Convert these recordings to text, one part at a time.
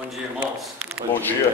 Bom dia, irmãos. Bom dia.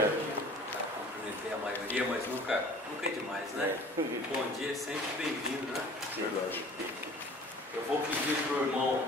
Já cumprimentei a maioria, mas nunca é demais, né? Bom dia é sempre bem-vindo, né? Verdade. Eu vou pedir para o irmão...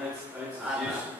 antes disso,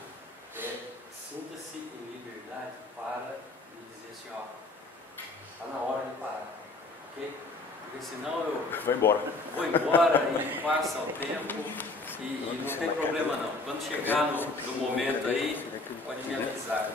sinta-se em liberdade para me dizer assim, ó, está na hora de parar, ok? Porque senão eu Vai embora. vou embora e passa o tempo e não tem problema não. Quando chegar no momento aí, pode me avisar.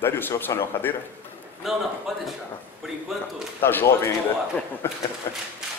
Dario, você vai precisar de uma cadeira? Não, pode deixar. Por enquanto... Tá jovem ainda. Vamos lá.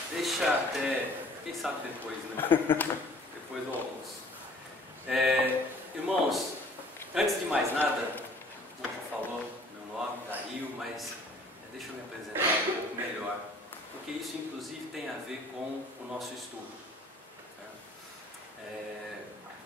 Deixa até... Quem sabe depois, né? Depois do almoço. Irmãos, antes de mais nada, como já falou meu nome, Dario, mas deixa eu me apresentar um pouco melhor. Porque isso, inclusive, tem a ver com o nosso estudo.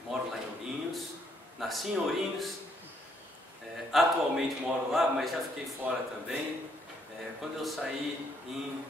Moro lá em Ourinhos, nasci em Ourinhos, atualmente moro lá, mas já fiquei fora também. Quando eu saí em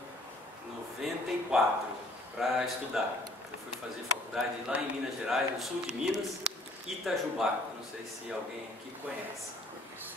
94 para estudar, eu fui fazer faculdade lá em Minas Gerais, no sul de Minas, Itajubá. Eu não sei se alguém aqui conhece.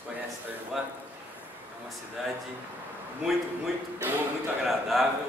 Conhece Itajubá? É uma cidade muito boa, muito agradável.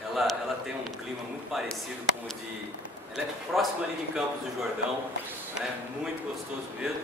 Ela tem um clima muito parecido com o de... Ela é próxima ali de Campos do Jordão, né? Muito gostoso mesmo.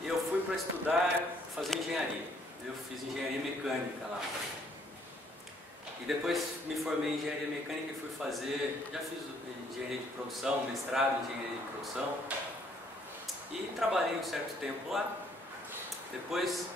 E eu fui para estudar, fazer engenharia. Eu fiz engenharia mecânica lá. E depois me formei em engenharia mecânica e fui fazer... Já fiz engenharia de produção, mestrado em engenharia de produção. E trabalhei um certo tempo lá. Depois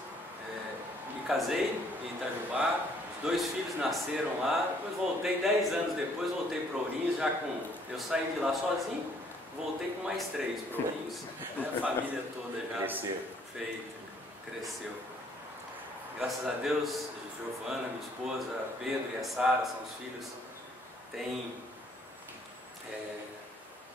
me casei em Itajubá. Os 2 filhos nasceram lá. Depois voltei, 10 anos depois, voltei para Ourinhos, já com... Eu saí de lá sozinho, voltei com mais 3 para Ourinhos. A família toda já cresceu. Graças a Deus, Giovana, minha esposa, Pedro e a Sara, são os filhos, têm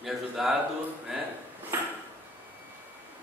me ajudado, né,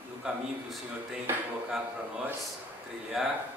no caminho que o Senhor tem colocado para nós trilhar.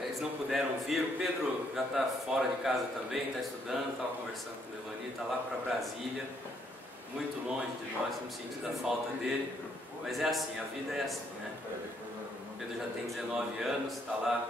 Eles não puderam vir. O Pedro já está fora de casa também, está estudando, estava conversando com o Devani, está lá para Brasília, muito longe de nós, estamos sentindo a falta dele, mas é assim, a vida é assim, né? O Pedro já tem 19 anos, está lá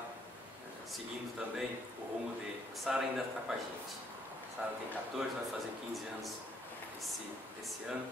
seguindo também o rumo dele. A Sara ainda está com a gente. A Sara tem 14, vai fazer 15 anos esse ano.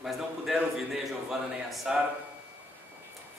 Mas não puderam vir nem a Giovana nem a Sara.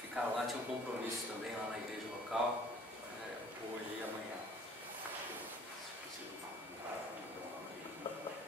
Ficaram lá, tinha um compromisso também lá na igreja local, hoje e amanhã.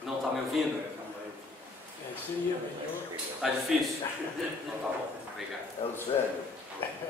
Não está me ouvindo? Seria melhor. Está difícil? Não, tá bom, obrigado. É o Zélio.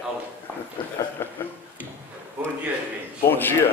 Alô. Bom dia, gente. Bom dia.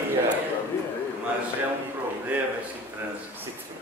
Mas é um problema esse trânsito.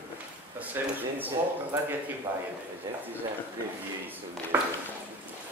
Nós saímos lá de Atibaia. A gente já previa isso mesmo.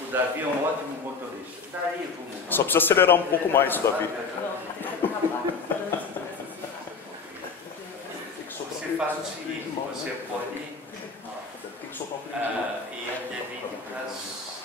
O Davi é um ótimo motorista. Daí, Só precisa acelerar um pouco mais, Davi. Você faz o seguinte, você pode ir até 20 para as...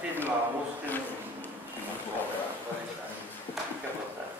Teve um almoço, teve um fica à vontade.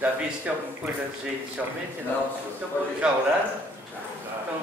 Davi, você tem alguma coisa a dizer inicialmente? Não. Então, já oraram? Então,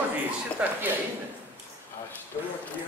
Davi, você está aqui ainda? Estou aqui.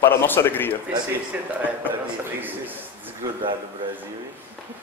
Para a nossa alegria. Pensei que você está. Para a nossa alegria. Desgrudar do Brasil, hein?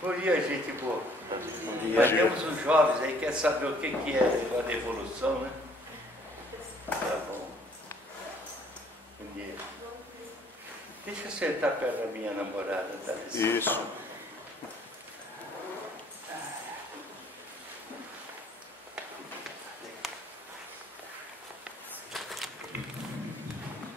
Bom dia, gente boa. Bom dia. Nós temos uns jovens aí que quer saber o que é a evolução, né? Tá bom. Bom dia. Deixa eu sentar perto da minha namorada, tá? Isso.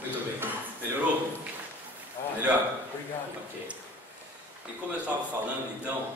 Muito bem. Melhorou? Melhor? Obrigado. Ok. E como eu estava falando, então,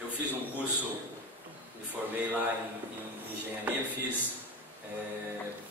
eu fiz um curso, me formei lá em engenharia, fiz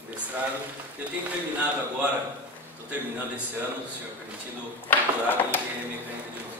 mestrado. Eu tenho terminado agora, estou terminando esse ano, o senhor permitindo, doutorado em engenharia mecânica de novo.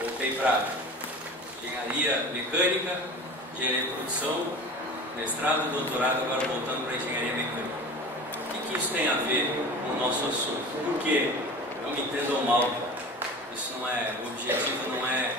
Voltei para engenharia mecânica, engenharia de produção, mestrado, doutorado, agora voltando para engenharia mecânica. porque, não me entendam mal, isso não é, o objetivo não é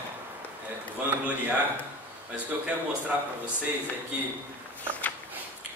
vangloriar, mas o que eu quero mostrar para vocês é que,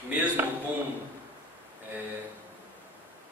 mesmo com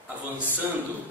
avançando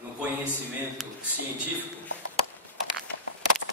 no conhecimento científico,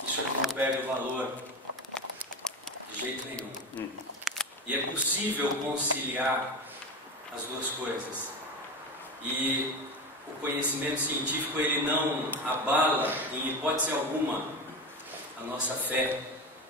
isso aqui não perde o valor de jeito nenhum. E é possível conciliar as duas coisas. E o conhecimento científico, ele não abala, em hipótese alguma, a nossa fé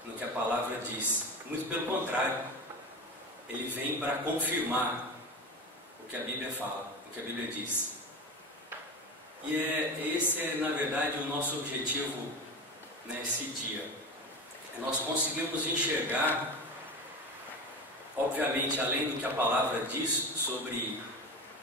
no que a palavra diz. Muito pelo contrário, ele vem para confirmar o que a Bíblia fala, o que a Bíblia diz. E esse é, na verdade, o nosso objetivo nesse dia. Nós conseguimos enxergar, obviamente, além do que a palavra diz sobre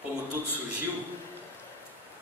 como tudo surgiu,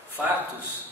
fatos,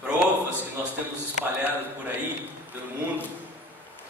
provas que nós temos espalhado por aí, pelo mundo,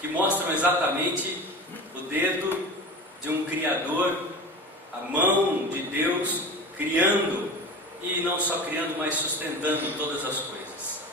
que mostram exatamente o dedo de um Criador, a mão de Deus criando, e não só criando, mas sustentando todas as coisas.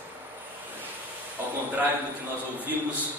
Ao contrário do que nós ouvimos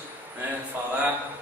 falar,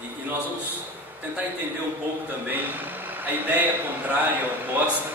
e nós vamos tentar entender um pouco também a ideia contrária, oposta,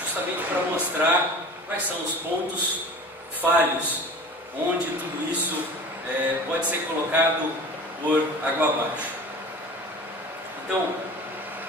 justamente para mostrar quais são os pontos falhos, onde tudo isso pode ser colocado por água abaixo. Então,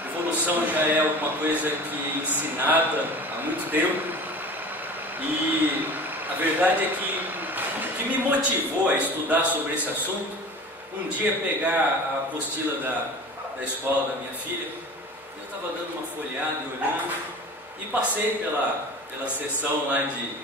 evolução já é alguma coisa que é ensinada há muito tempo, e a verdade é que o que me motivou a estudar sobre esse assunto, um dia pegar a apostila da escola da minha filha, eu estava dando uma folheada e olhando, e passei pela seção lá de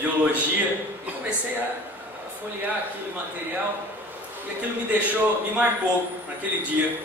biologia, e comecei a folhear aquele material, e aquilo me marcou naquele dia.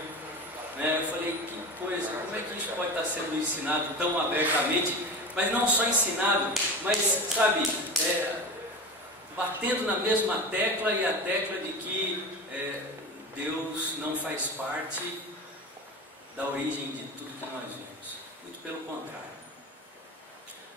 Eu falei, que coisa, como é que isso pode estar sendo ensinado tão abertamente, mas não só ensinado, mas, sabe, batendo na mesma tecla, e a tecla de que Deus não faz parte da origem de tudo que nós vemos. Muito pelo contrário.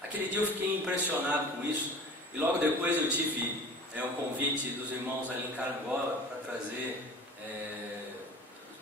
Aquele dia eu fiquei impressionado com isso, e logo depois eu tive um convite dos irmãos ali em Carangola para trazer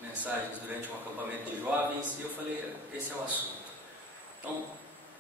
mensagens durante um acampamento de jovens, e eu falei, esse é o assunto. Então,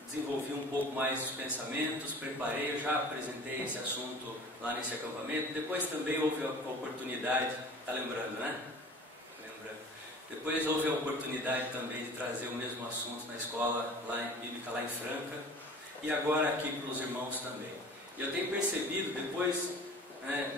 desenvolvi um pouco mais os pensamentos, preparei, eu já apresentei esse assunto lá nesse acampamento. Depois também houve a oportunidade, está lembrando, né? Lembrando. Depois houve a oportunidade também de trazer o mesmo assunto na escola bíblica lá em Franca, e agora aqui para os irmãos também. E eu tenho percebido, depois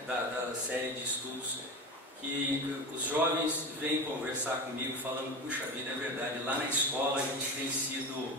da série de estudos, que os jovens vêm conversar comigo falando, puxa vida, é verdade, lá na escola a gente tem sido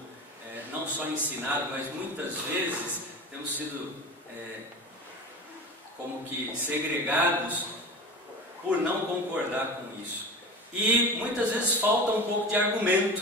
não só ensinado, mas muitas vezes temos sido como que segregados por não concordar com isso. E muitas vezes falta um pouco de argumento.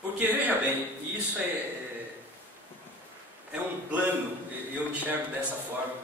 Porque, veja bem, isso é um plano, eu enxergo dessa forma.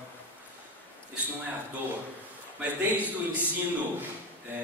Isso não é à toa. Mas desde o ensino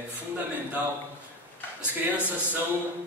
fundamental, as crianças são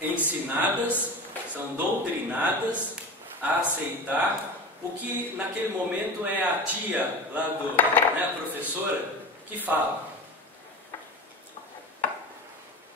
ensinadas, são doutrinadas a aceitar o que naquele momento é a tia lá a professora que fala.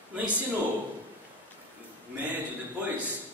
No ensino médio depois,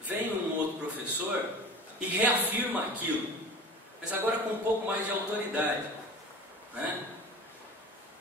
vem um outro professor e reafirma aquilo, mas agora com um pouco mais de autoridade,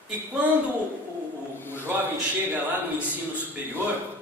E quando o jovem chega lá no ensino superior,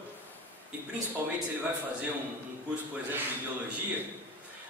e principalmente se ele vai fazer um curso, por exemplo, de biologia,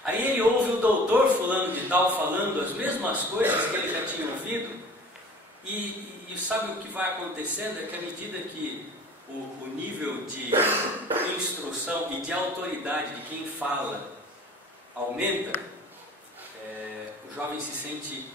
aí ele ouve o doutor fulano de tal falando as mesmas coisas que ele já tinha ouvido, e sabe o que vai acontecendo? É que à medida que o nível de instrução e de autoridade de quem fala aumenta, o jovem se sente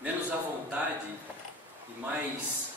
menos à vontade e mais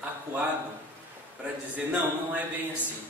acuado para dizer, não é bem assim.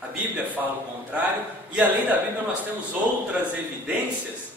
A Bíblia fala o contrário, e além da Bíblia nós temos outras evidências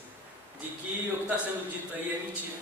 de que o que está sendo dito aí é mentira.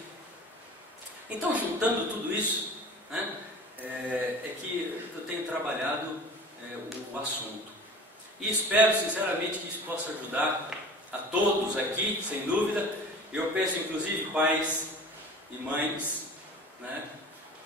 Então, juntando tudo isso, é que eu tenho trabalhado o assunto. E espero sinceramente que isso possa ajudar a todos aqui, sem dúvida. Eu peço inclusive pais e mães, né,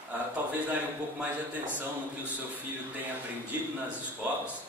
a talvez darem um pouco mais de atenção no que o seu filho tem aprendido nas escolas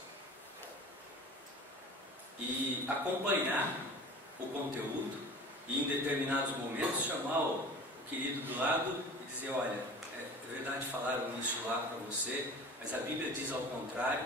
e acompanhar o conteúdo e em determinados momentos chamar o querido do lado e dizer: olha, é verdade, falaram isso lá para você, mas a Bíblia diz ao contrário,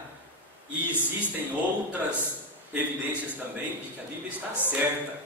e existem outras evidências também de que a Bíblia está certa.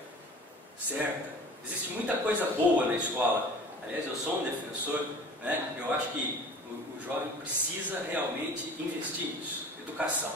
Existe muita coisa boa na escola. Aliás, eu sou um defensor, né? Eu acho que o jovem precisa realmente investir nisso. Educação.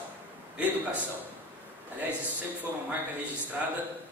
Aliás, isso sempre foi uma marca registrada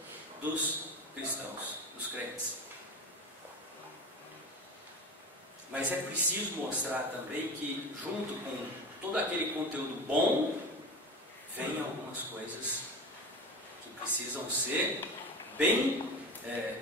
dos cristãos, dos crentes. Mas é preciso mostrar também que, junto com todo aquele conteúdo bom, vem algumas coisas que precisam ser bem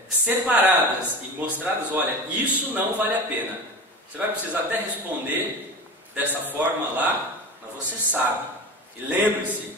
separadas e mostradas. Olha, isso não vale a pena. Você vai precisar até responder dessa forma lá, mas você sabe. E lembre-se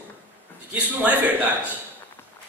de que isso não é verdade.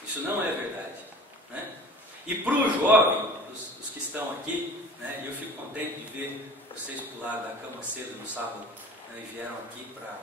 Isso não é verdade, né? E para o jovem, os que estão aqui, né, e eu fico contente de ver vocês pular da cama cedo no sábado, né, e vieram aqui para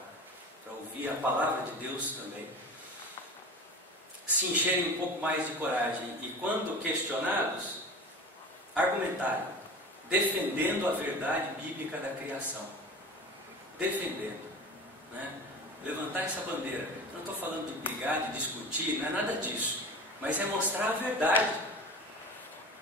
ouvir a palavra de Deus também, se encherem um pouco mais de coragem e, quando questionados, argumentarem, defendendo a verdade bíblica da criação. Defendendo, né? Levantar essa bandeira. Eu não estou falando de brigar, de discutir, não é nada disso, mas é mostrar a verdade.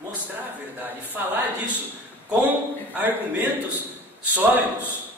Mostrar a verdade e falar disso com argumentos sólidos.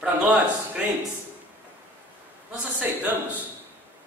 Para nós, crentes, nós aceitamos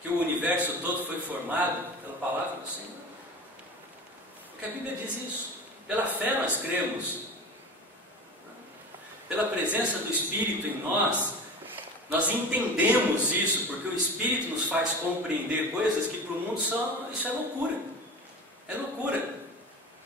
que o universo todo foi formado pela palavra do Senhor. Porque a Bíblia diz isso. Pela fé nós cremos. Pela presença do Espírito em nós, nós entendemos isso, porque o Espírito nos faz compreender coisas que para o mundo isso é loucura. É loucura.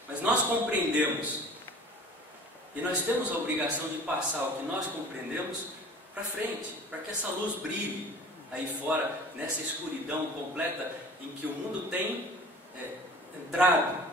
Mas nós compreendemos. E nós temos a obrigação de passar o que nós compreendemos para frente, para que essa luz brilhe aí fora, nessa escuridão completa em que o mundo tem entrado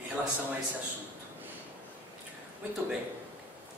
em relação a esse assunto. Muito bem.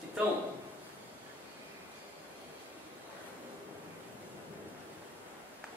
Então,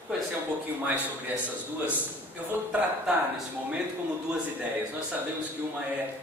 conhecer um pouquinho mais sobre essas duas. Eu vou tratar nesse momento como duas ideias. Nós sabemos que uma é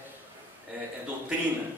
doutrina,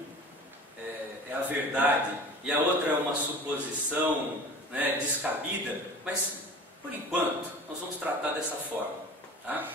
é a verdade, e a outra é uma suposição, né, descabida, mas por enquanto nós vamos tratar dessa forma, tá?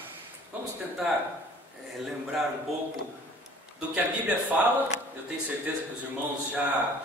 Vamos tentar lembrar um pouco do que a Bíblia fala. Eu tenho certeza que os irmãos já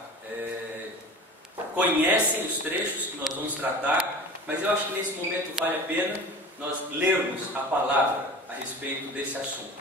conhecem os trechos que nós vamos tratar, mas eu acho que nesse momento vale a pena nós lermos a palavra a respeito desse assunto.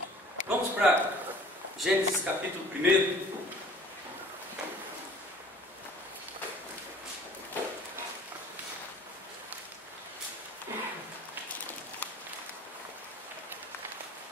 Vamos para Gênesis capítulo 1.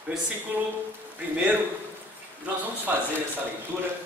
Versículo 1, nós vamos fazer essa leitura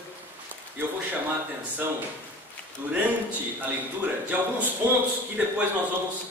e eu vou chamar a atenção durante a leitura de alguns pontos que depois nós vamos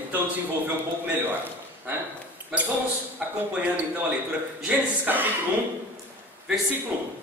então desenvolver um pouco melhor, né? Mas vamos acompanhando então a leitura. Gênesis capítulo 1, versículo 1.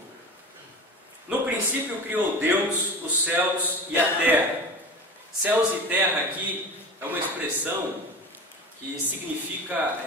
No princípio criou Deus os céus e a terra. Céus e terra aqui é uma expressão que significa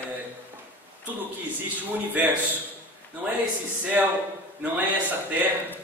tudo o que existe no universo. Não é esse céu, não é essa terra,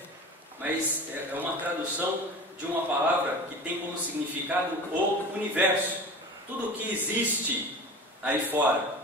mas é uma tradução de uma palavra que tem como significado o universo. Tudo o que existe aí fora.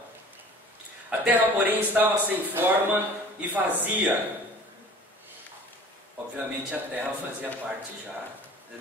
A terra, porém, estava sem forma e vazia. Obviamente a terra fazia parte já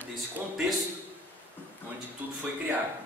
desse contexto onde tudo foi criado.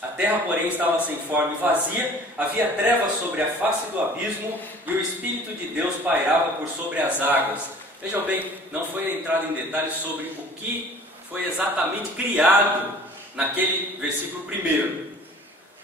A terra, porém, estava sem forma e vazia, havia trevas sobre a face do abismo e o Espírito de Deus pairava por sobre as águas. Vejam bem, não foi entrado em detalhes sobre o que foi exatamente criado naquele versículo 1.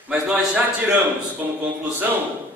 Mas nós já tiramos como conclusão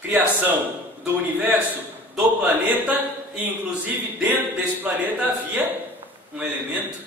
criação do universo, do planeta, e inclusive dentro desse planeta havia um elemento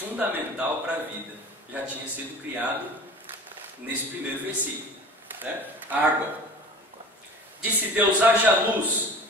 fundamental para a vida já tinha sido criado nesse primeiro versículo, né? Água. Disse Deus: haja luz.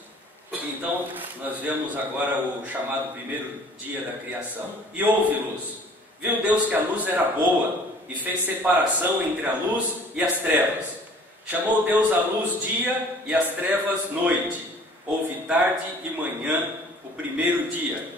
Então nós vemos agora o chamado primeiro dia da criação. E houve luz. Viu Deus que a luz era boa e fez separação entre a luz e as trevas. Chamou Deus a luz dia e as trevas noite. Houve tarde e manhã o primeiro dia.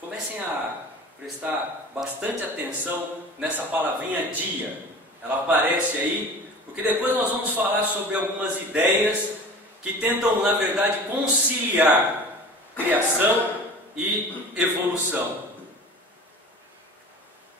Comecem a prestar bastante atenção nessa palavrinha dia. Ela aparece aí, porque depois nós vamos falar sobre algumas ideias que tentam, na verdade, conciliar criação e evolução.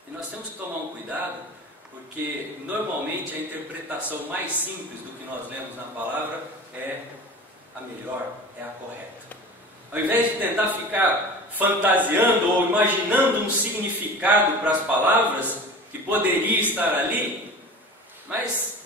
E nós temos que tomar um cuidado, porque normalmente a interpretação mais simples do que nós lemos na palavra é a melhor, é a correta. Ao invés de tentar ficar fantasiando ou imaginando um significado para as palavras que poderia estar ali, mas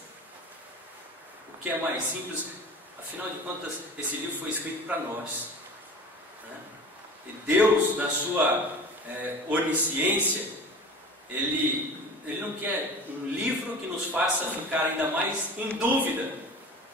o que é mais simples, afinal de contas, esse livro foi escrito para nós, né? E Deus, na sua onisciência, Ele não quer um livro que nos faça ficar ainda mais em dúvida,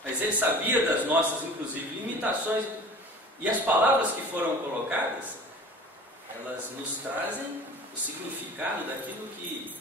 mas Ele sabia das nossas, inclusive, limitações, e as palavras que foram colocadas, elas nos trazem o significado daquilo que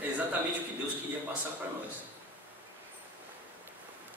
é exatamente o que Deus queria passar para nós.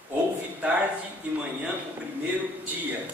Houve tarde e manhã o primeiro dia.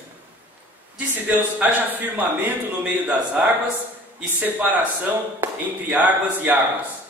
Disse Deus: haja firmamento no meio das águas e separação entre águas e águas.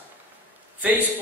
Fez,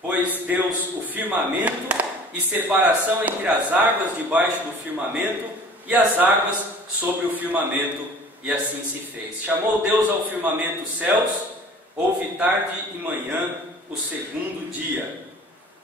pois, Deus o firmamento e separação entre as águas debaixo do firmamento e as águas sobre o firmamento, e assim se fez. Chamou Deus ao firmamento céus. Houve tarde e manhã o segundo dia.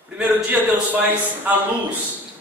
Primeiro dia Deus faz a luz.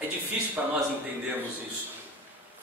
É difícil para nós entendermos isso.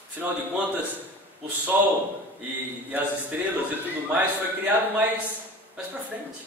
Afinal de contas, o sol e as estrelas e tudo mais foi criado mais para frente.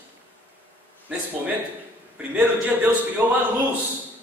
Nesse momento, primeiro dia Deus criou a luz.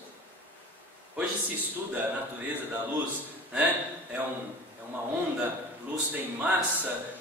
Hoje se estuda a natureza da luz, né? É uma onda, luz tem massa.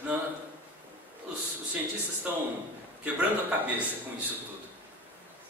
Os cientistas estão quebrando a cabeça com isso tudo.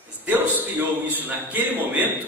Mas Deus criou isso naquele momento,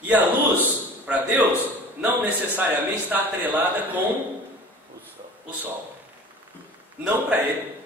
e a luz, para Deus, não necessariamente está atrelada com o sol. Não para Ele.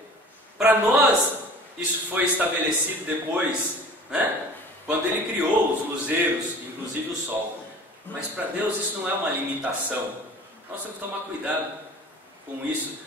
Para nós, isso foi estabelecido depois, né? Quando Ele criou os luzeiros, inclusive o sol. Mas para Deus isso não é uma limitação. Nós temos que tomar cuidado com isso,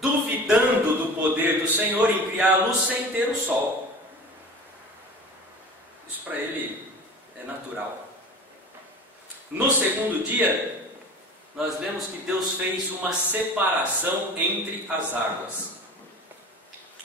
duvidando do poder do Senhor em criar a luz sem ter o sol. Isso para Ele é natural. No segundo dia, nós vemos que Deus fez uma separação entre as águas.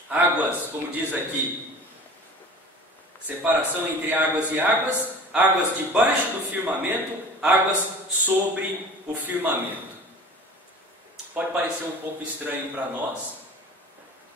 Águas, como diz aqui, separação entre águas e águas, águas debaixo do firmamento, águas sobre o firmamento. Pode parecer um pouco estranho para nós,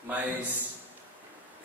mas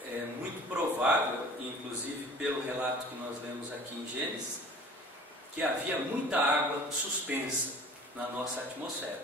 é muito provável, inclusive pelo relato que nós lemos aqui em Gênesis, que havia muita água suspensa na nossa atmosfera.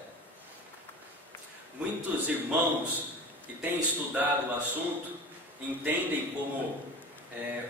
Muitos irmãos que têm estudado o assunto entendem como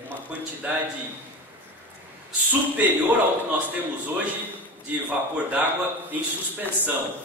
uma quantidade superior ao que nós temos hoje de vapor d'água em suspensão.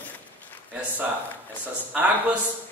Essas águas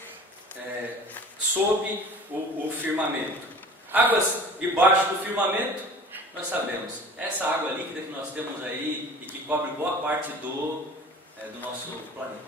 sob o firmamento. Águas debaixo do firmamento, nós sabemos, essa água líquida que nós temos aí e que cobre boa parte do nosso planeta.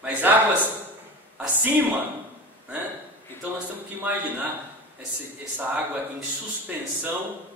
Mas águas acima, né? Então nós temos que imaginar essa água em suspensão,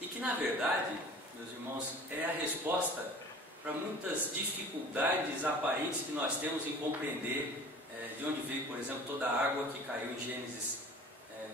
e que na verdade, meus irmãos, é a resposta para muitas dificuldades aparentes que nós temos em compreender de onde veio, por exemplo, toda a água que caiu em Gênesis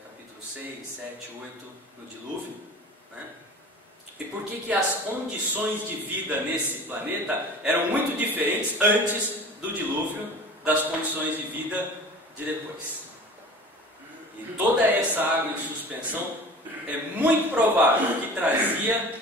capítulo 6, 7, 8 no dilúvio, né? E por que as condições de vida nesse planeta eram muito diferentes antes do dilúvio das condições de vida de depois. E toda essa água em suspensão é muito provável que trazia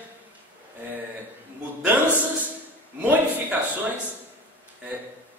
mudanças, modificações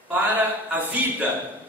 para a vida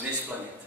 nesse planeta.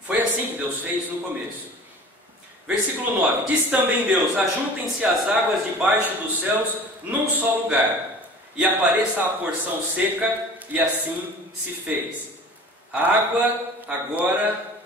Foi assim que Deus fez no começo. Versículo 9: Disse também Deus: ajuntem-se as águas debaixo dos céus num só lugar, e apareça a porção seca, e assim se fez. A água agora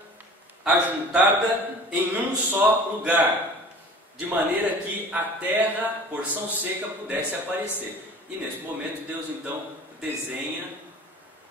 ajuntada em um só lugar, de maneira que a terra, porção seca, pudesse aparecer. E nesse momento Deus então desenha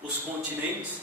os continentes,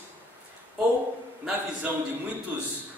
ou na visão de muitos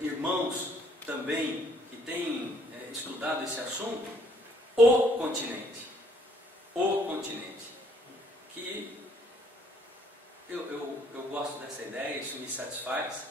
irmãos também que têm estudado esse assunto, o continente. O continente. Que eu gosto dessa ideia, isso me satisfaz,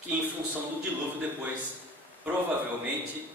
que em função do dilúvio depois, provavelmente,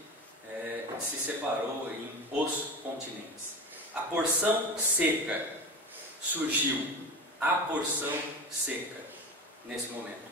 se separou em os continentes. A porção seca surgiu, a porção seca, nesse momento.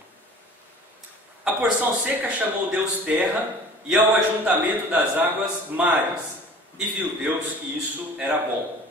A porção seca chamou Deus terra, e ao ajuntamento das águas mares, e viu Deus que isso era bom.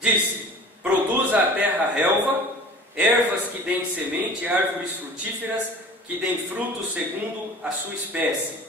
Disse: produza a terra relva, ervas que deem semente, e árvores frutíferas que deem frutos segundo a sua espécie.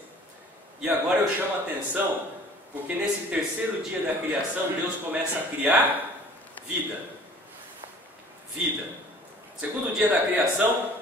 E agora eu chamo a atenção, porque nesse terceiro dia da criação, Deus começa a criar vida. Vida. Segundo dia da criação,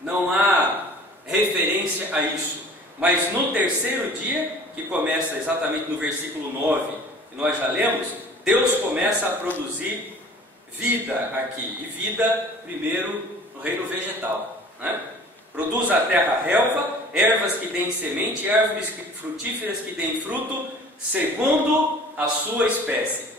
não há referência a isso. Mas no terceiro dia, que começa exatamente no versículo 9, que nós já lemos, Deus começa a produzir vida aqui. E vida, primeiro, no reino vegetal, né? Produz a terra relva, ervas que deem semente, e árvores frutíferas que deem fruto, segundo a sua espécie.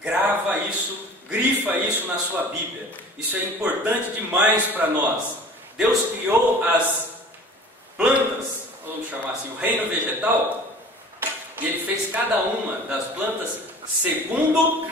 Grava isso, grifa isso na sua Bíblia. Isso é importante demais para nós. Deus criou as plantas, vamos chamar assim, o reino vegetal, e Ele fez cada uma das plantas segundo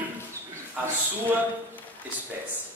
a sua espécie.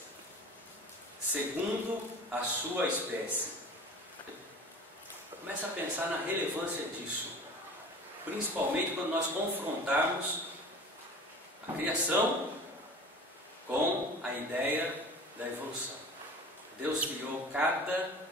Segundo a sua espécie. Começa a pensar na relevância disso, principalmente quando nós confrontarmos a criação com a ideia da evolução. Deus criou cada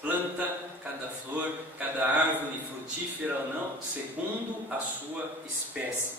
planta, cada flor, cada árvore frutífera ou não, segundo a sua espécie,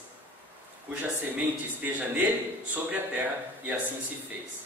cuja semente esteja nele, sobre a terra, e assim se fez.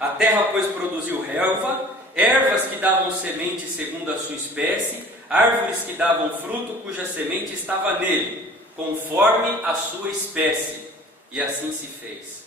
A terra, pois, produziu relva, ervas que davam semente segundo a sua espécie, árvores que davam fruto, cuja semente estava nele, conforme a sua espécie, e assim se fez.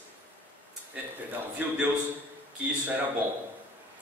Viu Deus que isso era bom.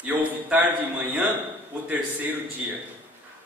E houve tarde e manhã o terceiro dia.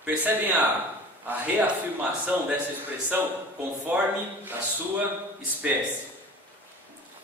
Percebem a reafirmação dessa expressão? Conforme a sua espécie.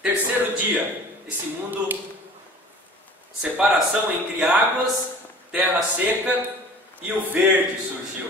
Terceiro dia, esse mundo, separação entre águas, terra seca, e o verde surgiu,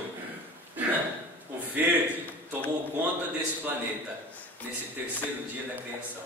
né? O verde tomou conta desse planeta nesse terceiro dia da criação.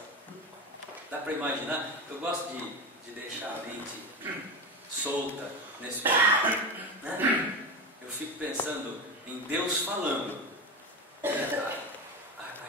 Dá para imaginar? Eu gosto de deixar a mente solta nesse momento, né? Eu fico pensando em Deus falando,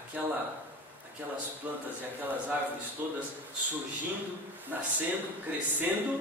aquelas plantas e aquelas árvores todas surgindo, nascendo, crescendo,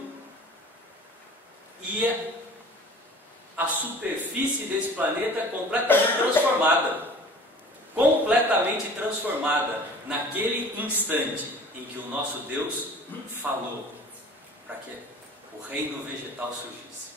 e a superfície desse planeta é completamente transformada naquele instante em que o nosso Deus falou para que o reino vegetal surgisse.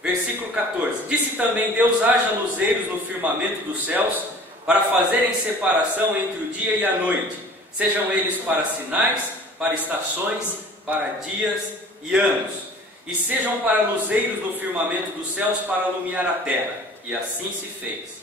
Versículo 14: Disse também Deus: haja luzeiros no firmamento dos céus, para fazerem separação entre o dia e a noite, sejam eles para sinais, para estações, para dias e anos, e sejam para luzeiros no firmamento dos céus, para alumiar a terra. E assim se fez.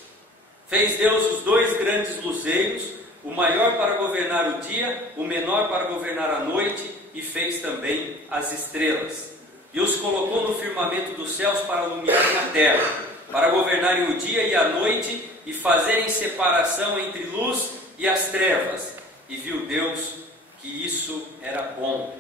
Fez Deus os dois grandes luzeiros, o maior para governar o dia, o menor para governar a noite, e fez também as estrelas. E os colocou no firmamento dos céus para alumiarem a terra, para governarem o dia e a noite, e fazerem separação entre luz e as trevas. E viu Deus que isso era bom.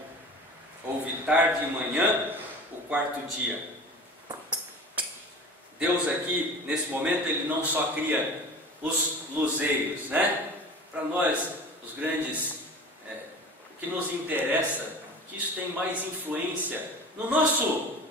Houve tarde e manhã, o quarto dia. Deus aqui, nesse momento, Ele não só cria os luzeiros, né? Para nós, os grandes, o que nos interessa que isso tem mais influência no nosso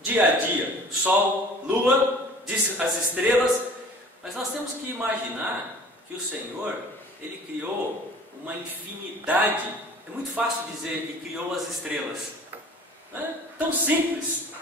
dia a dia. Sol, lua, as estrelas. Mas nós temos que imaginar que o Senhor, Ele criou uma infinidade. É muito fácil dizer que criou as estrelas. Né? Tão simples.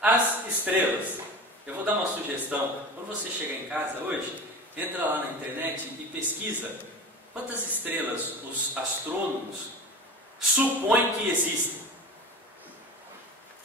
As estrelas. Eu vou dar uma sugestão. Quando você chegar em casa hoje, entra lá na internet e pesquisa quantas estrelas os astrônomos supõem que existem.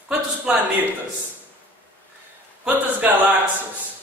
Quantos planetas? Quantas galáxias?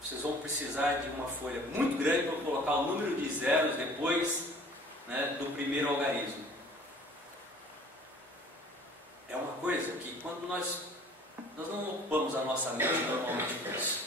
Vocês vão precisar de uma folha muito grande para colocar o número de zeros depois, né, do primeiro algarismo. É uma coisa que quando nós não ocupamos a nossa mente normalmente com isso.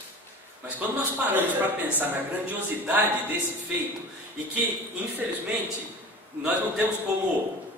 Mas quando nós paramos para pensar na grandiosidade desse feito, e que infelizmente nós não temos como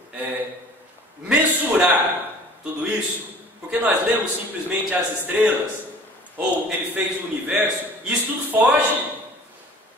mensurar tudo isso, porque nós lemos simplesmente as estrelas, ou Ele fez o universo, e isso tudo foge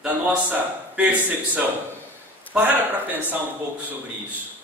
da nossa percepção. Para pensar um pouco sobre isso.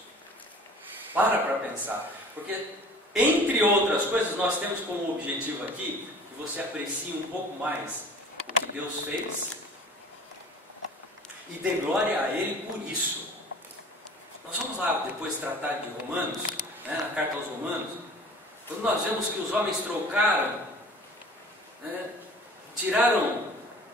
Para pensar. Porque, entre outras coisas, nós temos como objetivo aqui que você aprecie um pouco mais o que Deus fez e dê glória a Ele por isso. Nós vamos lá depois tratar de Romanos, né, na carta aos Romanos, quando nós vemos que os homens trocaram, né, tiraram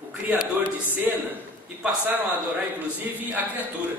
o Criador de cena e passaram a adorar inclusive a criatura,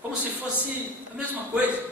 como se fosse a mesma coisa.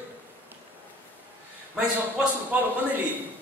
Mas o apóstolo Paulo, quando ele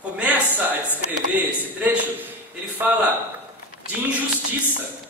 começa a descrever esse trecho, ele fala de injustiça.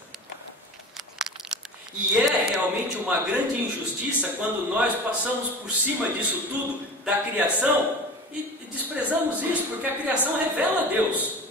E é realmente uma grande injustiça quando nós passamos por cima disso tudo, da criação, e desprezamos isso, porque a criação revela Deus,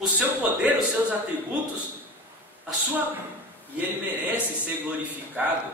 o seu poder, os seus atributos, e Ele merece ser glorificado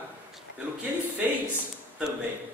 pelo que Ele fez também.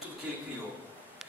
Tudo que Ele criou.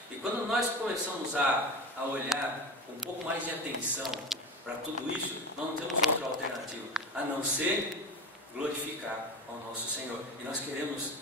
E quando nós começamos a olhar com um pouco mais de atenção para tudo isso, nós não temos outra alternativa a não ser glorificar ao nosso Senhor. E nós queremos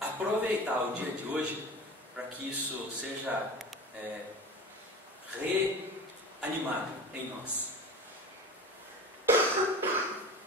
aproveitar o dia de hoje para que isso seja reanimado em nós.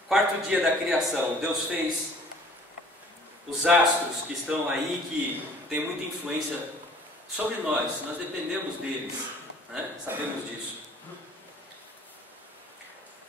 Quarto dia da criação, Deus fez os astros que estão aí, que tem muita influência sobre nós dependemos deles, né? Sabemos disso.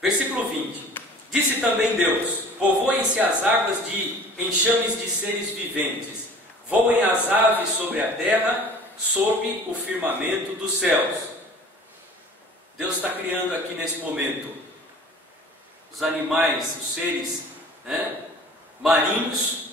Versículo 20: Disse também Deus: Povoem-se as águas de enxames de seres viventes, voem as aves sobre a terra, sob o firmamento dos céus. Deus está criando aqui nesse momento os animais, os seres, né, marinhos,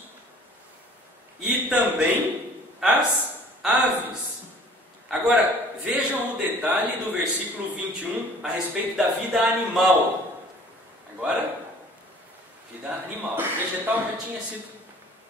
e também as aves. Agora, vejam o detalhe do versículo 21 a respeito da vida animal. Agora, vida animal. Vegetal já tinha sido,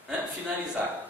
né, finalizado.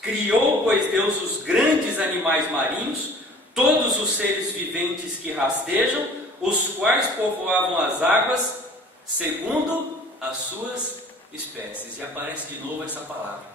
Criou, pois, Deus os grandes animais marinhos, todos os seres viventes que rastejam, os quais povoavam as águas, segundo as suas espécies. E aparece de novo essa palavra.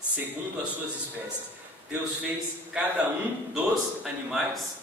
Segundo as suas espécies. Deus fez cada um dos animais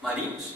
marinhos.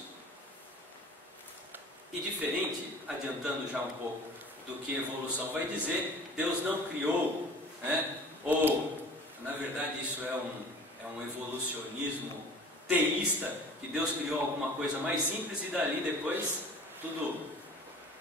E diferente, adiantando já um pouco do que a evolução vai dizer, Deus não criou, né, ou, na verdade, isso é um evolucionismo teísta, que Deus criou alguma coisa mais simples e dali depois tudo,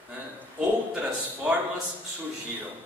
né, outras formas surgiram.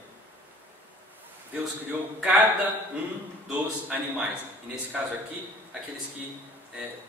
Deus criou cada um dos animais, e nesse caso aqui, aqueles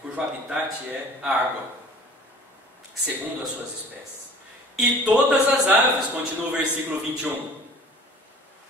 cujo habitat é a água, segundo as suas espécies. E todas as aves, continua o versículo 21,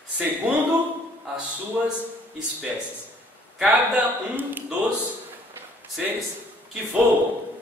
segundo as suas espécies. Cada um dos seres que voam,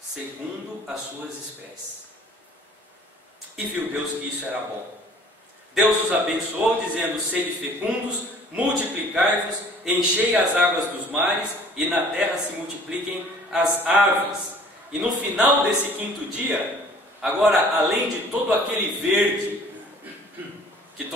segundo as suas espécies. E viu Deus que isso era bom. Deus os abençoou, dizendo: sede fecundos, multiplicai-vos, enchei as águas dos mares, e na terra se multipliquem as aves. E no final desse quinto dia, agora, além de todo aquele verde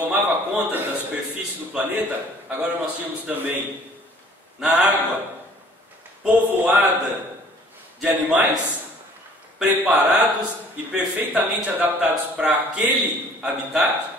tomava conta da superfície do planeta, agora nós tínhamos também na água povoada de animais preparados e perfeitamente adaptados para aquele habitat,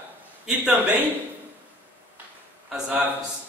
e também as aves.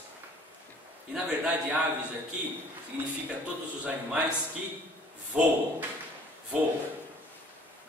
E na verdade aves aqui significa todos os animais que voam,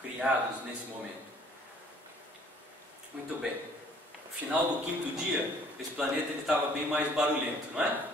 criados nesse momento. Muito bem. No final do 5º dia, esse planeta estava bem mais barulhento, não é?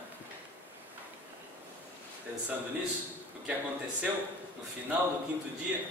Pensando nisso, o que aconteceu no final do 5º dia,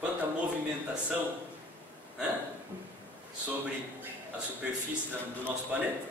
quanta movimentação, né, sobre a superfície do nosso planeta.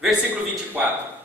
Versículo 24.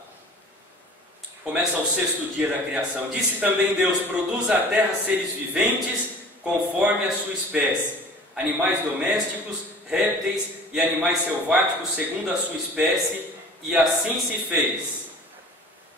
Começa o 6º dia da criação. Disse também Deus: produza a terra seres viventes conforme a sua espécie, animais domésticos, répteis e animais selváticos segundo a sua espécie. E assim se fez.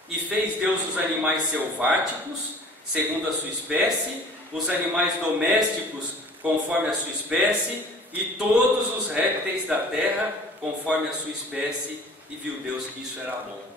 E fez Deus os animais selváticos segundo a sua espécie, os animais domésticos conforme a sua espécie, e todos os répteis da terra conforme a sua espécie, e viu Deus que isso era bom.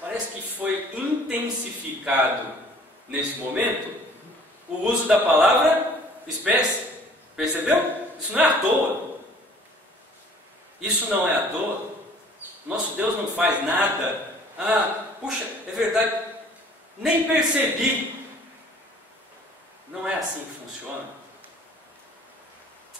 Parece que foi intensificado nesse momento o uso da palavra espécie. Percebeu? Isso não é à toa. Isso não é à toa. Nosso Deus não faz nada. Puxa, é verdade, nem percebi. Não é assim que funciona.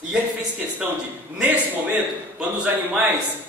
E ele fez questão de, nesse momento, quando os animais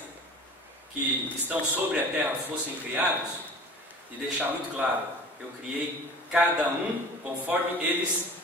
que estão sobre a terra fossem criados, de deixar muito claro: eu criei cada um conforme eles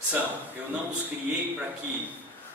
são. Eu não os criei para que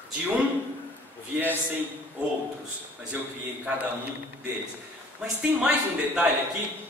de um viessem outros, mas eu criei cada um deles. Mas tem mais um detalhe aqui.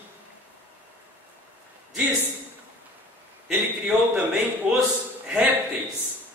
Diz, ele criou também os répteis.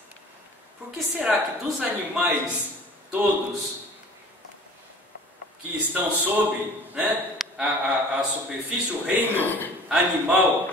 Por que será que dos animais todos que estão sobre, né, a superfície, o reino animal,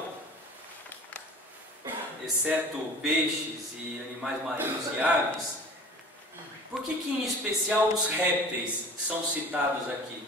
exceto peixes e animais marinhos e aves, por que em especial os répteis são citados aqui?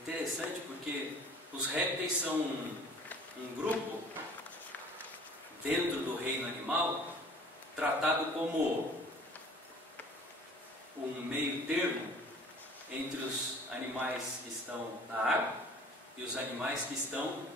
Interessante, porque os répteis são um grupo dentro do reino animal tratado como um meio termo entre os animais que estão na água e os animais que estão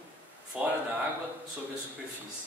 fora da água, sobre a superfície.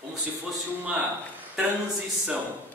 Como se fosse uma transição.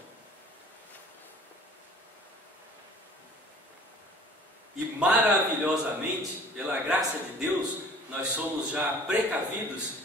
E maravilhosamente, pela graça de Deus, nós somos já precavidos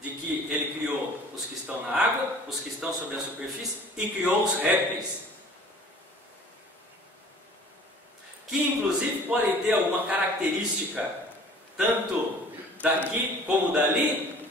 de que Ele criou os que estão na água, os que estão sobre a superfície, e criou os répteis, que inclusive podem ter alguma característica, tanto daqui como dali,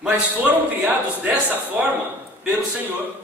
mas foram criados dessa forma pelo Senhor.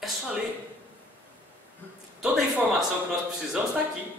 É só ler. Toda a informação que nós precisamos está aqui.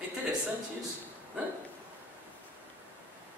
É interessante isso, né?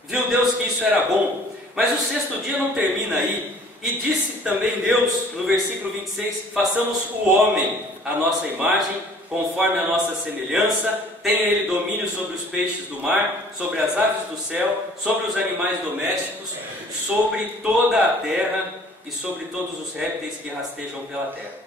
Viu Deus que isso era bom. Mas o 6º dia não termina aí. E disse também Deus, no versículo 26, façamos o homem à nossa imagem, conforme a nossa semelhança, tenha ele domínio sobre os peixes do mar, sobre as aves do céu, sobre os animais domésticos, sobre toda a terra e sobre todos os répteis que rastejam pela terra.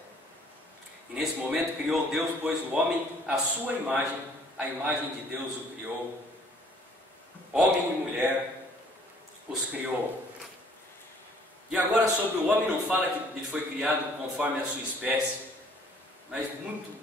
E nesse momento criou Deus, pois, o homem à sua imagem, a imagem de Deus o criou. Homem e mulher os criou. E agora sobre o homem não fala que ele foi criado conforme a sua espécie, mas muito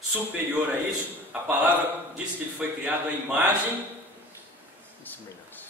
superior a isso, a palavra diz que ele foi criado à imagem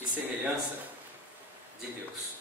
e semelhança de Deus.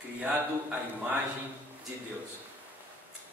Criado à imagem de Deus.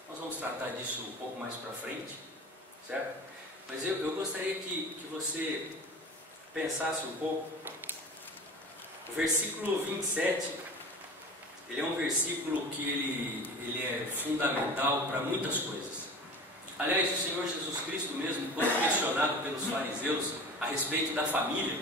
Nós vamos tratar disso um pouco mais para frente, certo? Mas eu gostaria que você pensasse um pouco. O versículo 27, ele é um versículo que ele é fundamental para muitas coisas. Aliás, o Senhor Jesus Cristo mesmo, quando questionado pelos fariseus a respeito da família,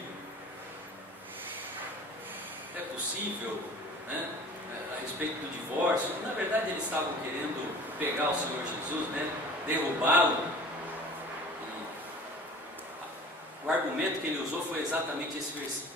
é possível, né, a respeito do divórcio. Na verdade, eles estavam querendo pegar o Senhor Jesus, né, derrubá-lo. O argumento que ele usou foi exatamente esse versículo.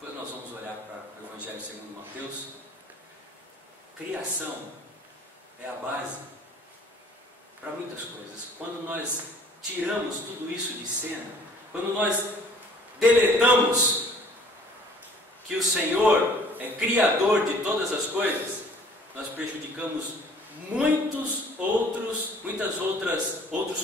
Depois nós vamos olhar para o Evangelho segundo Mateus. Criação é a base para muitas coisas. Quando nós tiramos tudo isso de cena, quando nós deletamos que o Senhor é criador de todas as coisas, nós prejudicamos muitos outros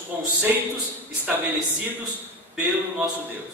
conceitos estabelecidos pelo nosso Deus.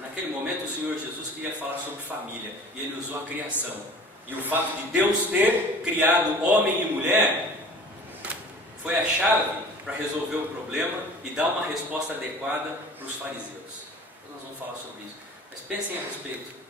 Naquele momento o Senhor Jesus queria falar sobre família, e ele usou a criação. E o fato de Deus ter criado homem e mulher foi a chave para resolver o problema e dar uma resposta adequada para os fariseus. Então nós vamos falar sobre isso. Mas pensem a respeito.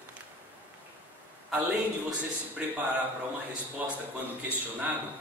Além de você se preparar para uma resposta quando questionado,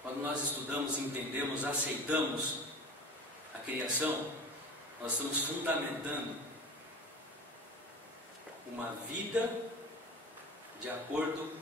quando nós estudamos, entendemos, aceitamos a criação, nós estamos fundamentando uma vida de acordo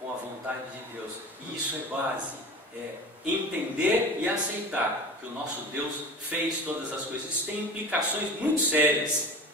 com a vontade de Deus. E isso é base, é entender e aceitar que o nosso Deus fez todas as coisas. Isso tem implicações muito sérias,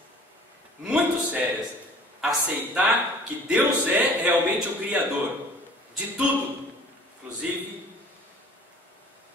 muito sérias. Aceitar que Deus é realmente o Criador de tudo, inclusive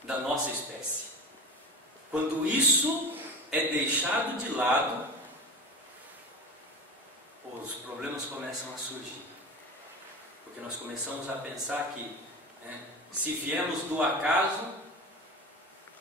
da nossa espécie. Quando isso é deixado de lado, os problemas começam a surgir. Porque nós começamos a pensar que, se viemos do acaso,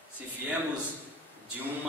se viemos de um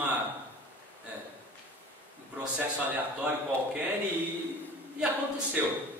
processo aleatório qualquer e aconteceu.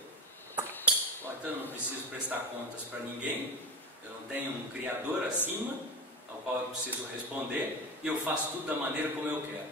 Então eu não preciso prestar contas para ninguém, eu não tenho um Criador acima ao qual eu preciso responder, e eu faço tudo da maneira como eu quero.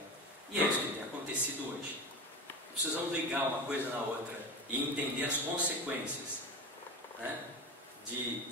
E é isso que tem acontecido hoje. Precisamos ligar uma coisa na outra e entender as consequências, né, de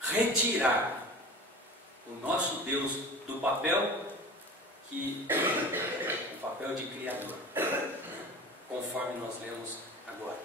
retirar o nosso Deus do papel o papel de Criador, conforme nós lemos agora.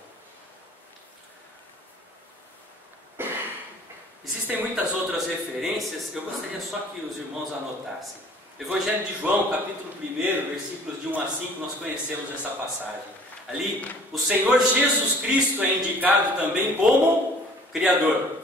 Existem muitas outras referências, eu gostaria só que os irmãos anotassem. Evangelho de João, capítulo 1, versículos de 1 a 5, nós conhecemos essa passagem. Ali, o Senhor Jesus Cristo é indicado também como Criador.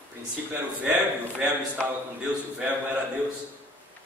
No princípio era o Verbo, e o Verbo estava com Deus, e o Verbo era Deus.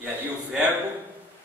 E ali o Verbo,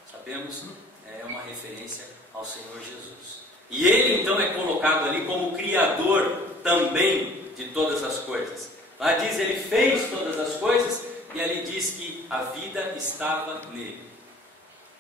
sabemos, é uma referência ao Senhor Jesus. E Ele então é colocado ali como Criador também de todas as coisas. Lá diz, Ele fez todas as coisas, e ali diz que a vida estava nele.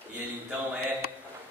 E Ele então é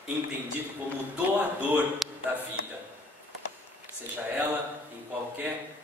entendido como o doador da vida, seja ela em qualquer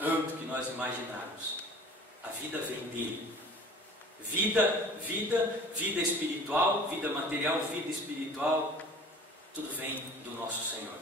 âmbito que nós imaginarmos. A vida vem dele. Vida espiritual, vida material, vida espiritual, tudo vem do nosso Senhor.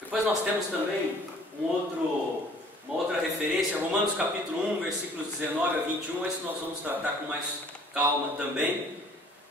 Depois nós temos também uma outra referência, Romanos capítulo 1, versículos 19 a 21, esse nós vamos tratar com mais calma também.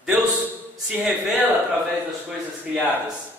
Deus se revela através das coisas criadas.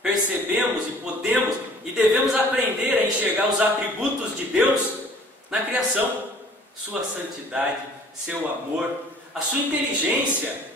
Percebemos e podemos e devemos aprender a enxergar os atributos de Deus na criação. Sua santidade, seu amor, a sua inteligência.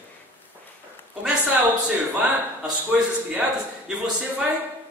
Começa a observar as coisas criadas e você vai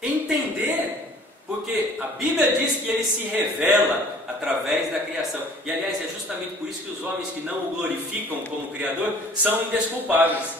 entender, porque a Bíblia diz que Ele se revela através da criação. E aliás, é justamente por isso que os homens que não o glorificam como Criador são indesculpáveis,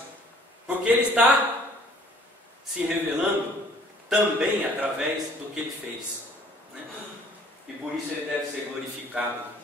porque Ele está se revelando também através do que Ele fez, né? E por isso Ele deve ser glorificado.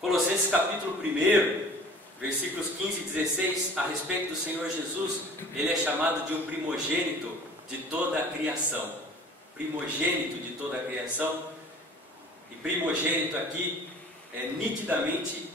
Colossenses capítulo 1, versículos 15 e 16, a respeito do Senhor Jesus, Ele é chamado de um primogênito de toda a criação. Primogênito de toda a criação. E primogênito aqui nitidamente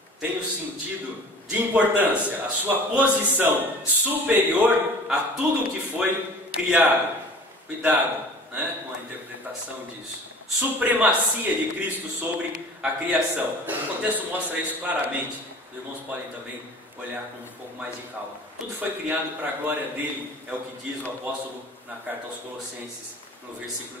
tem o sentido de importância, a sua posição superior a tudo que foi criado. Cuidado, né, com a interpretação disso. Supremacia de Cristo sobre a criação. O contexto mostra isso claramente. Os irmãos podem também olhar com um pouco mais de calma. Tudo foi criado para a glória dele, é o que diz o apóstolo na carta aos Colossenses, no versículo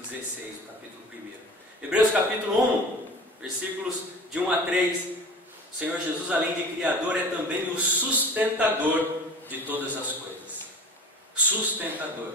16, do capítulo 1. Hebreus capítulo 1, versículos de 1 a 3. O Senhor Jesus, além de Criador, é também o sustentador de todas as coisas. Sustentador.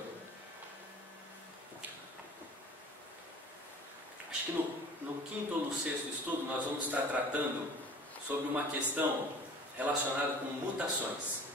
Acho que no quinto ou no sexto estudo nós vamos estar tratando sobre uma questão relacionada com mutações,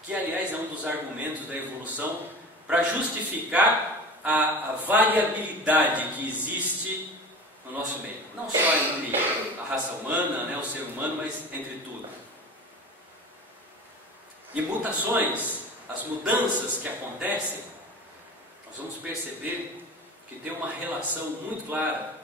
que aliás é um dos argumentos da evolução para justificar a variabilidade que existe no nosso meio, não só entre a raça humana, né, o ser humano, mas entre tudo. E mutações, as mudanças que acontecem, nós vamos perceber que tem uma relação muito clara,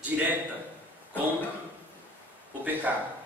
direta, com o pecado.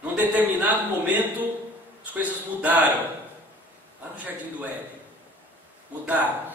Num determinado momento, as coisas mudaram. Lá no Jardim do Éden, mudaram.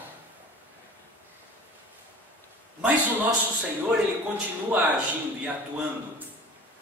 Mas o nosso Senhor, Ele continua agindo e atuando,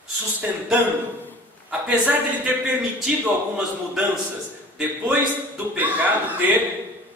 sustentando, apesar de Ele ter permitido algumas mudanças, depois do pecado ter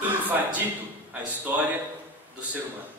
invadido a história do ser humano.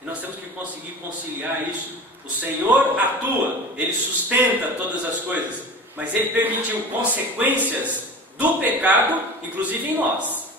E nós temos que conseguir conciliar isso. O Senhor atua, Ele sustenta todas as coisas, mas Ele permitiu consequências do pecado, inclusive em nós.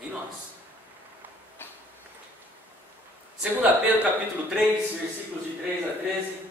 Em nós. 2 Pedro capítulo 3, versículos de 3 a 13.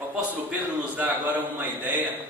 O apóstolo Pedro nos dá agora uma ideia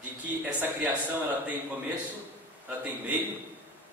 de que essa criação ela tem começo, ela tem meio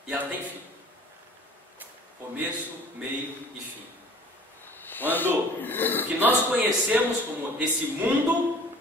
e ela tem fim. Começo, meio e fim. Quando o que nós conhecemos como esse mundo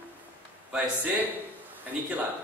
vai ser aniquilado.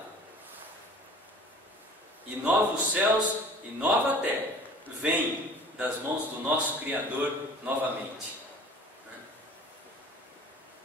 E novos céus e nova terra vêm das mãos do nosso Criador novamente.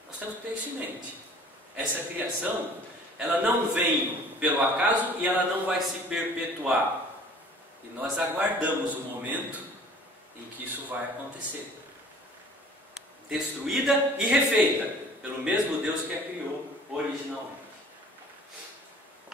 Nós temos que ter isso em mente. Essa criação, ela não vem pelo acaso e ela não vai se perpetuar. E nós aguardamos o momento em que isso vai acontecer. Destruída e refeita pelo mesmo Deus que a criou originalmente.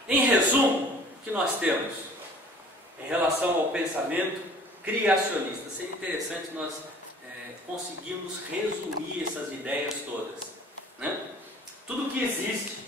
Em resumo, o que nós temos em relação ao pensamento criacionista? Seria interessante nós conseguirmos resumir essas ideias todas, né? Tudo que existe,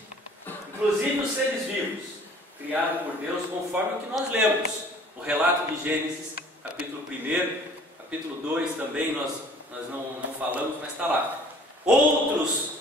inclusive os seres vivos, criado por Deus, conforme o que nós lemos, o relato de Gênesis, capítulo 1, capítulo 2 também, nós não falamos, mas está lá. Outros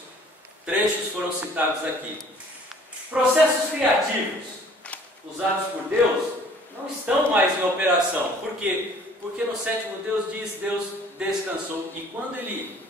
trechos foram citados aqui. Processos criativos usados por Deus não estão mais em operação. Por quê? Porque no sétimo Deus descansou. E quando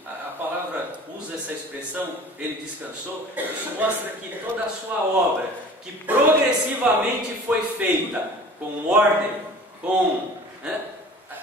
a palavra usa essa expressão, ele descansou, isso mostra que toda a sua obra, que progressivamente foi feita, com ordem,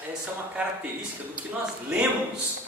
essa é uma característica do que nós lemos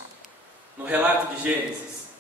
no relato de Gênesis.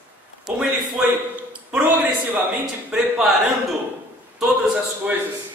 Como ele foi progressivamente preparando todas as coisas,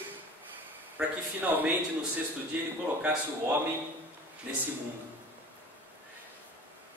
para que finalmente no sexto dia ele colocasse o homem nesse mundo.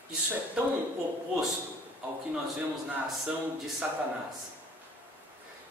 Isso é tão oposto ao que nós vemos na ação de Satanás.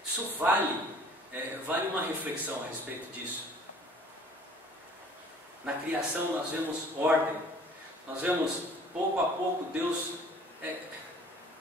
Isso vale uma reflexão a respeito disso. Na criação nós vemos ordem, nós vemos pouco a pouco Deus.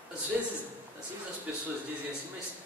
Às vezes as pessoas dizem assim, mas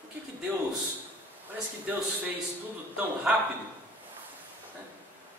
por que Deus, parece que Deus fez tudo tão rápido?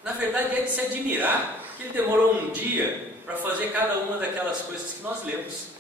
Na verdade é de se admirar que Ele demorou um dia para fazer cada uma daquelas coisas que nós lemos.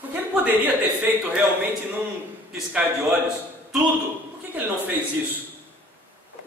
Porque Ele poderia ter feito realmente num piscar de olhos tudo. Por que Ele não fez isso?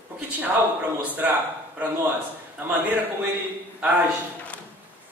Porque tinha algo para mostrar para nós, na maneira como Ele age.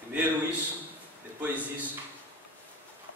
Primeiro isso, depois isso.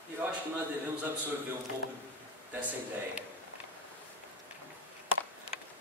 E eu acho que nós devemos absorver um pouco dessa ideia.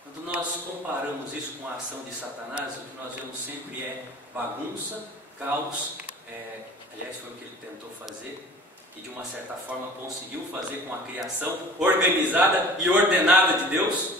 Quando nós comparamos isso com a ação de Satanás, o que nós vemos sempre é bagunça, caos. Aliás, foi o que ele tentou fazer e de uma certa forma conseguiu fazer com a criação organizada e ordenada de Deus.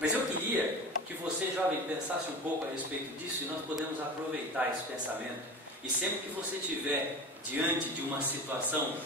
Mas eu queria que você, jovem, pensasse um pouco a respeito disso, e nós podemos aproveitar esse pensamento. E sempre que você estiver diante de uma situação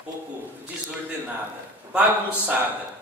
um pouco desordenada, bagunçada,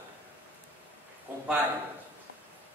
compare,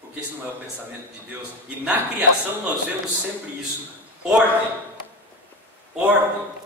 porque esse não é o pensamento de Deus. E na criação nós vemos sempre isso: ordem, ordem.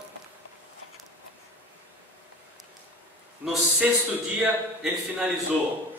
No sexto dia ele finalizou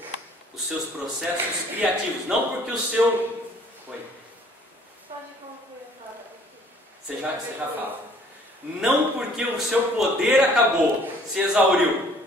os seus processos criativos, não porque o seu... Oi. Pode concluir, fala. Você já fala. Não porque o seu poder acabou, se exauriu,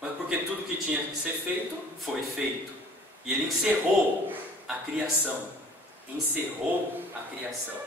mas porque tudo que tinha que ser feito, foi feito. E ele encerrou a criação. Encerrou a criação.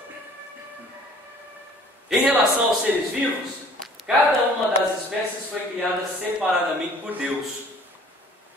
Em relação aos seres vivos, cada uma das espécies foi criada separadamente por Deus.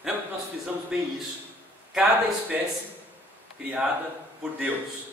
Lembra que nós fizemos bem isso? Cada espécie criada por Deus.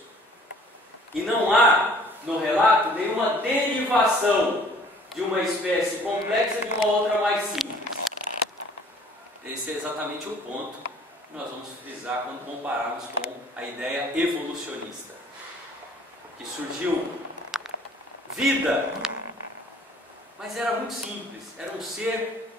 E não há no relato nenhuma derivação de uma espécie complexa de uma outra mais simples. Esse é exatamente o ponto que nós vamos frisar quando compararmos com a ideia evolucionista. Que surgiu vida, mas era muito simples, era um ser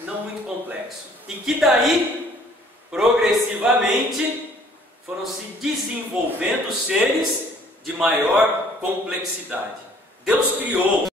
não muito complexo. E que daí, progressivamente, foram se desenvolvendo seres de maior complexidade. Deus criou,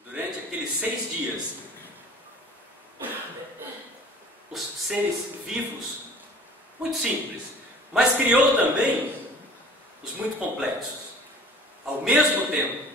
durante aqueles 6 dias, os seres vivos, muito simples, mas criou também os muito complexos. Ao mesmo tempo,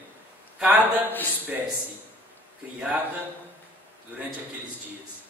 cada espécie criada durante aqueles dias.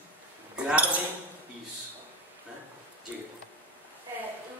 Gravem isso. Né? Diga.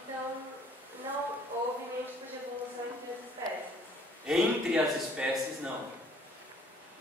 Então, não houve nenhum tipo de evolução entre as espécies. Entre as espécies, não.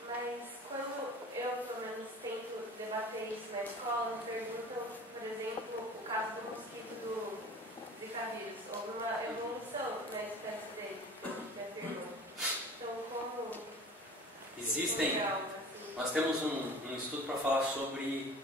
Mas quando eu, pelo menos, tento debater isso na escola, me perguntam, por exemplo, o caso do mosquito do Zika vírus. Houve uma evolução na espécie dele, que afirmou. Então, como... Existem... Nós temos um estudo para falar sobre,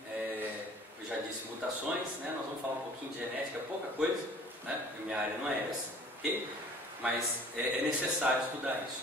eu já disse, mutações, né? Nós vamos falar um pouquinho de genética, pouca coisa, né? Minha área não é essa, ok? Mas é necessário estudar isso.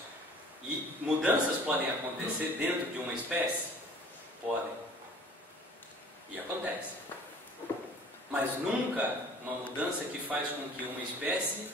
E mudanças podem acontecer dentro de uma espécie? Podem. E acontece. Mas nunca uma mudança que faz com que uma espécie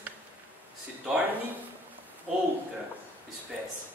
se torne outra espécie.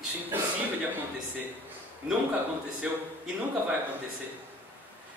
Isso é impossível de acontecer. Nunca aconteceu e nunca vai acontecer.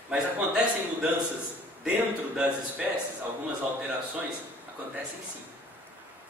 Mas acontecem mudanças dentro das espécies, algumas alterações acontecem sim.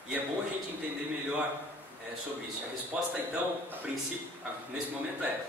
E é bom a gente entender melhor sobre isso. A resposta então, a princípio, nesse momento é: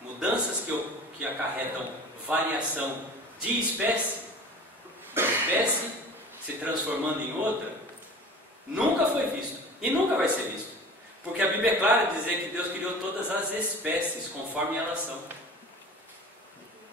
mudanças que acarretam variação de espécie se transformando em outra, nunca foi visto e nunca vai ser visto. Porque a Bíblia é clara em dizer que Deus criou todas as espécies conforme elas são.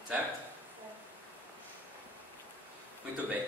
Certo? Muito bem.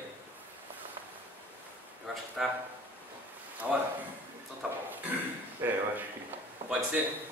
Eu acho que está na hora. Então tá bom. Eu acho que... Pode ser?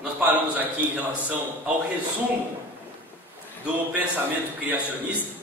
Nós paramos aqui em relação ao resumo do pensamento criacionista.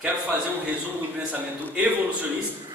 Quero fazer um resumo do pensamento evolucionista.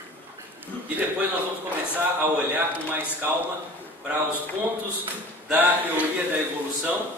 E depois nós vamos começar a olhar com mais calma para os pontos da teoria da evolução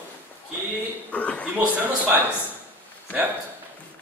e mostrando as falhas, certo?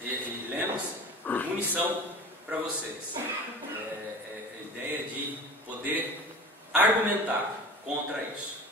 E lemos munição para vocês. A ideia de poder argumentar contra isso.